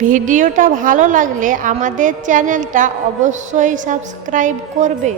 ভিডিওটা ভালো লাগলে আমাদের চ্যানেলটা অবশ্যই সাবস্ক্রাইব করবে।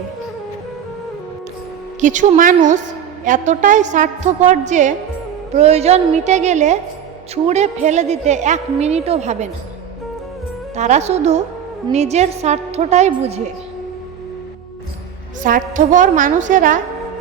কিছু মানুষ এতটাই স্বার্থপর যে প্রয়োজন মিটে গেলে ছুঁড়ে ফেলে দিতে 1 মিনিটও ভাবে না। তারা শুধু নিজের স্বার্থটাই বুঝে। স্বার্থপর মানুষেরা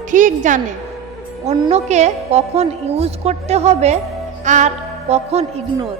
ঠিক জানে অন্যকে কখন ইউজ করতে হবে আর কখন ইগনোর।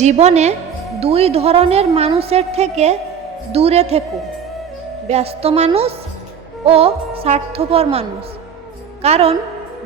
জীবনে 2 ধরনের মানুষের থেকে দূরে থেকো, ব্যস্ত মানুষ ও স্বার্থপর মানুষ। কারণ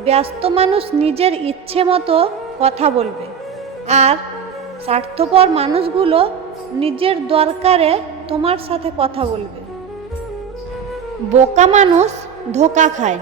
ব্যস্ত মানুষ নিজের ইচ্ছে মতো কথা বলবে, আর স্বার্থপর মানুষগুলো নিজের দরকারে তোমার সাথে কথা বলবে। বোকা মানুষ ধোঁকা খায়,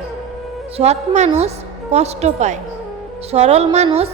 সৎ মানুষ কষ্ট পায়, সরল মানুষ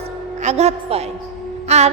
আঘাত পায়, আর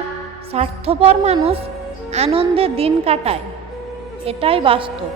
স্বার্থপর মানুষ আনন্দে দিন কাটায়। এটাই বাস্তব।